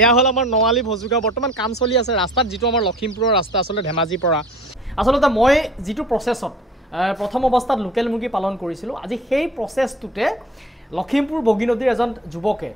এয়া হ'ল আমাৰ নৱালী ভজুগাঁও বৰ্তমান কাম চলি আছে ৰাস্তাত যিটো আমাৰ লখিমপুৰৰ ৰাস্তা আচলতে ধেমাজিৰ পৰা আচলতে মই যিটো প্ৰচেছত প্ৰথম অৱস্থাত লোকেল মুৰ্গী পালন কৰিছিলোঁ আজি সেই প্ৰচেছটোতে লখিমপুৰ বগী নদীৰ এজন যুৱকে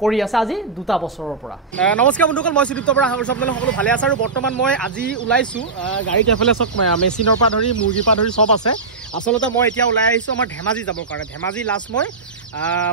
কৰি আছে আজি 2 বছৰৰ পৰা নমস্কাৰ বন্ধুসকল মই সুদীপ্ত বৰা হাগৰ আপোনালোক সকলো ভালে আছে আৰু বৰ্তমান মই আজি ওলাইছোঁ গাড়ীত এফালে চব মেচিনৰ পৰা ধৰি মুৰ্গীৰ পৰা ধৰি চব আছে আচলতে মই এতিয়া ওলাই আহিছোঁ আমাৰ ধেমাজি যাবৰ কাৰণে ধেমাজি লাষ্ট মই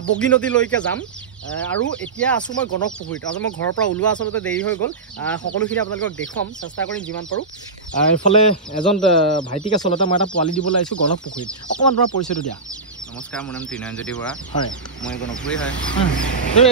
বগী নদীলৈকে যাম আৰু এতিয়া আছোঁ মই গণক পুখুৰীত আজি মই ঘৰৰ পৰা ওলোৱা আচলতে দেৰি হৈ গ'ল সকলোখিনি আপোনালোকক দেখুৱাম চেষ্টা কৰিম যিমান পাৰোঁ এইফালে এজন ভাইটিক আচলতে মই এটা পোৱালি দিবলৈ আহিছোঁ গণক পুখুৰীত অকণমান তোমাৰ পৰিচয়টো দিয়া নমস্কাৰ মোৰ নাম ত্ৰিনয়নজ্যোতি বৰা হয় মই গণপুৰী হয় তুমি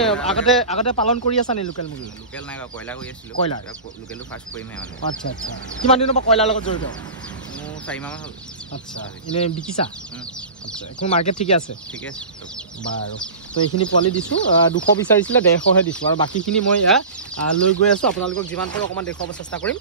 আগতে পালন কৰি আছা নি লোকেল মুৰ্গী লোকেল নাই কয়লা কৰি আছিলোঁ কয়লাৰ লোকেলটো ফাৰ্ষ্ট কৰিমহে মানে আচ্ছা আচ্ছা কিমান দিনৰ পৰা কয়লাৰ লগত জড়িত মোৰ 4 মাহ হ'ল আচ্ছা এনেই বিকিছা আচ্ছা এখন মাৰ্কেট ঠিকে আছে ঠিকে আছে বাৰু তো এইখিনি পোৱালি দিছোঁ 200 বিচাৰিছিলে 150হে দিছোঁ আৰু বাকীখিনি মই লৈ গৈ আছোঁ আপোনালোকক যিমান পাৰোঁ অকণমান দেখুৱাব চেষ্টা কৰিম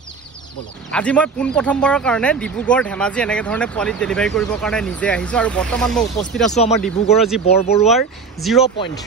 বলক আজি মই প্ৰথমবাৰৰ কাৰণে ডিব্ৰুগড় ধেমাজি এনেকৈ ধৰণে পোৱালি ডেলিভাৰী কৰিবৰ কাৰণে নিজে আহিছোঁ আৰু বৰ্তমান মই উপস্থিত আছোঁ আমাৰ ডিব্ৰুগড়ৰ যি বৰবৰুৱাৰ 0 পইণ্ট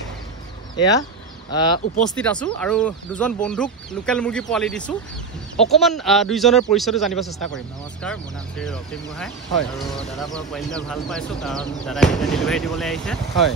এয়া উপস্থিত আছোঁ আৰু দুজন বন্ধুক লোকেল মুৰ্গী পোৱালি দিছোঁ অকণমান দুইজনৰ পৰিচয়টো জানিব চেষ্টা কৰিম নমস্কাৰ মোৰ নাম শ্ৰী ৰক্তিম গোহাঁই হয় আৰু দাদাৰ পৰা পোৱালি লৈ ভাল পাইছোঁ কাৰণ দাদাই নিজে ডেলিভাৰী দিবলৈ আহিছে হয়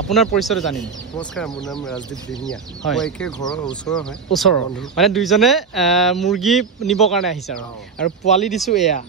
আপোনাৰ পৰিচয়টো জানিম নমস্কাৰ মোৰ নাম ৰাজদীপ দিহিঙীয়া হয় একে ঘৰৰ ওচৰৰ হয় ওচৰৰ মানে দুইজনে মুৰ্গী নিবৰ কাৰণে আহিছে আৰু পোৱালি দিছোঁ এয়া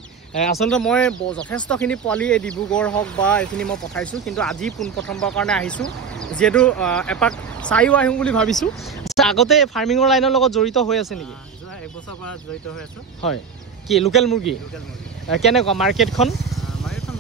আচলতে মই যথেষ্টখিনি পোৱালি এই ডিব্ৰুগড় হওক বা এইখিনি মই পঠাইছোঁ কিন্তু আজি প্ৰথমবাৰৰ কাৰণে আহিছোঁ যিহেতু এপাক চাইও আহিম বুলি ভাবিছোঁ আচ্ছা আগতে ফাৰ্মিঙৰ লাইনৰ লগত জড়িত হৈ আছে নেকি যোৱা 1 বছৰৰ পৰা জড়িত হৈ আছোঁ হয় কি লোকেল মুৰ্গী কেনেকুৱা মাৰ্কেটখন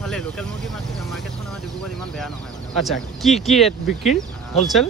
ভালেই লোকেল মুৰ্গী মাৰ্কেটখন আমাৰ ডিব্ৰুগড়ত ইমান বেয়া নহয় মানে আচ্ছা কি ৰেট বিক্ৰীৰ হ'লচেল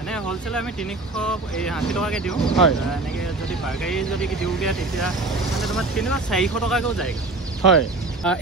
এনে হ'লচেল আমি 380 টকাকৈ দিওঁ হয় এনেকৈ যদি পাইকাৰী যদি দিওঁগৈ তেতিয়া মানে তোমাৰ 400 টকাকৈও যায়গৈ হয়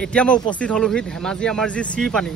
এতিয়া মই উপস্থিত হ'লোহি ধেমাজি আমাৰ যি চিৰপানী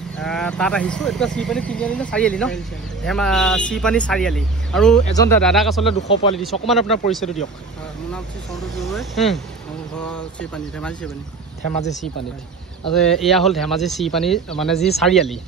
তাত আহিছোঁ এতিয়া চিৰপানী তিনিআলি নে চাৰিআলি ন চিৰপানী চাৰিআলি আৰু এজন দাদাক আচলতে 200 পোৱালি দিছোঁ অকণমান আপোনাৰ পৰিচয়টো দিয়ক মোৰ নাম শ্ৰী সন্তোষ গগৈ মোৰ ঘৰ চিৰপানী ধেমাজি চিৰপানী চিৰপানীত এয়া হ'ল ধেমাজি চিৰপানী মানে যি চাৰিআলি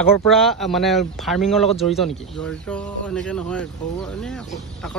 আগৰ পৰা মানে ফাৰ্মিঙৰ লগত জড়িত নেকি জড়িত এনেকৈ নহয় সৰু এনেই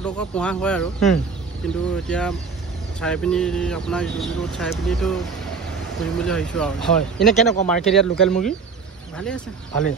টকা পোহা হয় আৰু কিন্তু এতিয়া চাই পিনি আপোনাৰ চাই পিনিতো কৰিম বুলি ভাবিছোঁ আৰু হয় এনেই কেনেকুৱা মাৰ্কেট ইয়াত লোকেল মুৰ্গী ভালেই আছে ভালেই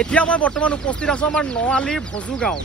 এতিয়া মই বৰ্তমান উপস্থিত আছোঁ আমাৰ নৱালীৰ ভজুগাঁও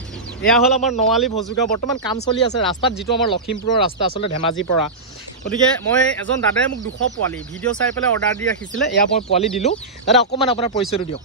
এয়া হ'ল আমাৰ নৱালী ভজুগাঁও বৰ্তমান কাম চলি আছে ৰাস্তাত যিটো আমাৰ লখিমপুৰৰ ৰাস্তা আচলতে ধেমাজিৰ পৰা গতিকে মই এজন দাদাই মোক 200 পোৱালি ভিডিঅ' চাই পেলাই অৰ্ডাৰ দি ৰাখিছিলে এয়া মই পোৱালি দিলোঁ দাদা অকণমান আপোনাৰ পৰিচয়টো দিয়ক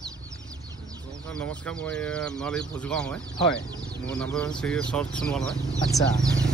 নমস্কাৰ মই নৱালী ভজুগাঁও হয় মোৰ নামটো শ্ৰী শৰৎ সোণোৱাল হয় আচ্ছা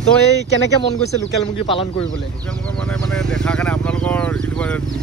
তো এই কেনেকৈ মন গৈছে লোকেল মুৰ্গী পালন কৰিবলৈ লোকেল মুৰ্গী মানে দেখাৰ কাৰণে আপোনালোকৰ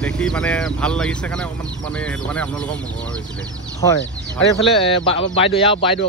দেখি মানে ভাল লাগিছে কাৰণে অকণমান মানে সেইটো কাৰণে আপোনালোকৰ হৈছিলে হয় আৰু এইফালে বাইদেউ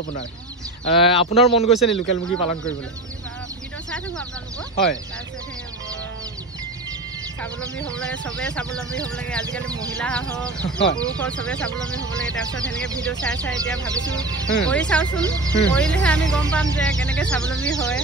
আপোনাৰ মন গৈছে নি লোকেল মুৰ্গী পালন কৰিবলৈ হয় স্বাৱলম্বী হ'ব লাগে চবেই স্বাৱলম্বী হ'ব লাগে আজিকালি মহিলা হওক পুৰুষ চবেই স্বাৱলম্বী হ'ব লাগে তাৰপিছত সেনেকৈ ভিডিঅ' চাই এতিয়া ভাবিছোঁ কৰি চাওঁচোন কৰিলেহে আমি গম পাম যে কেনেকৈ স্বাৱলম্বী হয়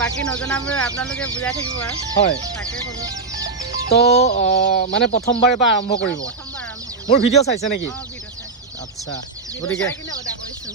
বাকী নজনাবোৰ আপোনালোকে বুজাই থাকিব আৰু হয় তাকে ক'লোঁ তো মানে প্ৰথমবাৰ এবাৰ আৰম্ভ কৰিব মোৰ ভিডিঅ' চাইছে নেকি ভিডিঅ' চাইছোঁ আচ্ছা গতিকে অৰ্ডাৰ কৰিছোঁ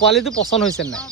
পোৱালিটো পচন্দ হৈছে নাই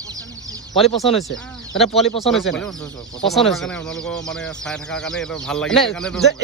পোৱালি পচন্দ হৈছে দাদা পোৱালি পচন্দ হৈছে পচন্দ হৈছে মানে চাই থকাৰ কাৰণে এইটো ভাল লাগে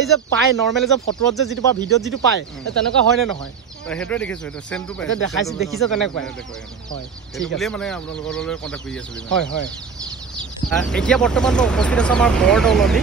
এই যে পায় নৰ্মেলি যে ফটোত যে যিটো বা ভিডিঅ'ত যিটো পায় তেনেকুৱা হয়নে নহয় সেইটোৱে দেখিছোঁ এইটো চেমটো পাই দেখিছে তেনেকুৱাই হয় ঠিক আছে মানে আপোনালোকলৈ কণ্টেক্ট কৰি আছিলোঁ হয় এতিয়া বৰ্তমান মই উপস্থিত আছোঁ আমাৰ বৰদলনি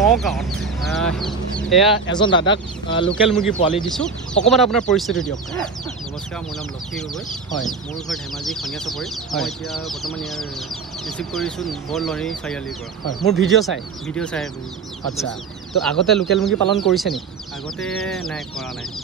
নগাঁৱত এয়া এজন দাদাক লোকেল মুৰ্গী পোৱালি দিছোঁ অকণমান আপোনাৰ পৰিচয়টো দিয়ক নমস্কাৰ মোৰ নাম লক্ষী গগৈ হয় মোৰ ঘৰ ধেমাজি খনিয়া চপৰি মই এতিয়া বৰ্তমান ইয়াৰ ৰিচিভ কৰিছোঁ বৰদলনি চাৰিআলিৰ পৰা হয় মোৰ ভিডিঅ' চাই আচ্ছা তো আগতে লোকেল মুৰ্গী পালন কৰিছে নেকি আগতে নাই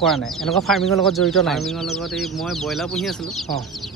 কৰা নাই এনেকুৱা ফাৰ্মিঙৰ লগত জড়িত নাই ফাৰ্মিঙৰ লগত এই মই ব্ৰইলাৰ পুহি আছিলোঁ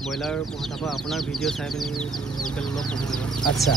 ব্ৰইলাৰ তাৰপৰা আপোনাৰ ভিডিঅ' চাই পিনি লোকেল অলপ পুহিলোঁ আচ্ছা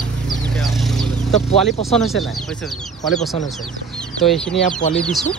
তো পোৱালি পচন্দ হৈছে নাই পোৱালি পচন্দ হৈছে তো এইখিনি পোৱালি দিছোঁ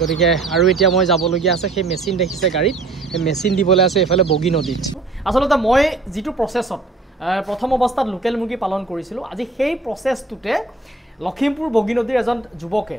গতিকে আৰু এতিয়া মই যাবলগীয়া আছে সেই মেচিন দেখিছে গাড়ীত সেই মেচিন দিবলৈ আছে এইফালে বগী নদীত আচলতে মই যিটো প্ৰচেছত প্ৰথম অৱস্থাত লোকেল মুৰ্গী পালন কৰিছিলোঁ আজি সেই প্ৰচেছটোতে লখিমপুৰ বগী নদীৰ এজন যুৱকে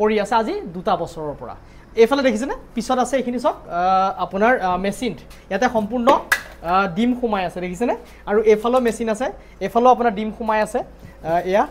কৰি আছে আজি 2 বছৰৰ পৰা এইফালে দেখিছেনে পিছত আছে এইখিনি চাওক আপোনাৰ মেচিন ইয়াতে সম্পূৰ্ণ ডিম সোমাই আছে দেখিছেনে আৰু এইফালেও মেচিন আছে এইফালেও আপোনাৰ ডিম সোমাই আছে এয়া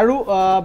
আৰু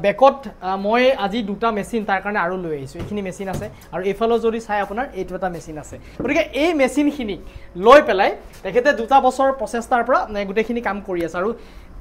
বেকত মই আজি দুটা মেচিন তাৰ কাৰণে আৰু লৈ আহিছোঁ এইখিনি মেচিন আছে আৰু এইফালেও যদি চাই আপোনাৰ এইটো এটা মেচিন আছে গতিকে এই মেচিনখিনি লৈ পেলাই তেখেতে 2 বছৰ প্ৰচেষ্টাৰ পৰা গোটেইখিনি কাম কৰি আছে আৰু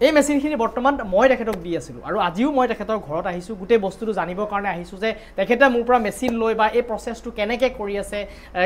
এই মেচিনখিনি বৰ্তমান মই তেখেতক দি আছিলোঁ আৰু আজিও মই তেখেতৰ ঘৰত আহিছোঁ গোটেই বস্তুটো জানিবৰ কাৰণে আহিছোঁ যে তেখেতে মোৰ পৰা মেচিন লৈ বা এই প্ৰচেছটো কেনেকৈ কৰি আছে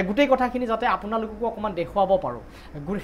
গোটেই কথাখিনি যাতে আপোনালোককো অকণমান দেখুৱাব পাৰোঁ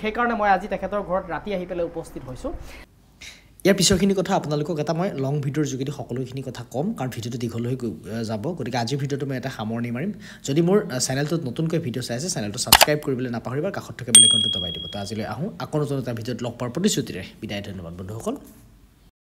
সেইকাৰণে মই আজি তেখেতৰ ঘৰত ৰাতি আহি পেলাই উপস্থিত হৈছোঁ ইয়াৰ পিছৰখিনি কথা আপোনালোকক এটা মই লং ভিডিঅ'ৰ যোগেদি সকলোখিনি কথা ক'ম কাৰণ ভিডিঅ'টো দীঘল হৈ যাব গতিকে আজিৰ ভিডিঅ'টো মই এটা সামৰণি মাৰিম যদি মোৰ চেনেলটোত নতুনকৈ ভিডিঅ' চাই আছে চেনেলটো ছাবস্ক্ৰাইব কৰিবলৈ নাপাহৰিবা কাষত থকা বেল আইকনটো দবাই দিব তো আজিলৈ আহোঁ আকৌ নতুন এটা ভিডিঅ'ত লগ পোৱাৰ প্ৰতিশ্ৰুতিৰে বিদায় ধন্যবাদ বন্ধুসকল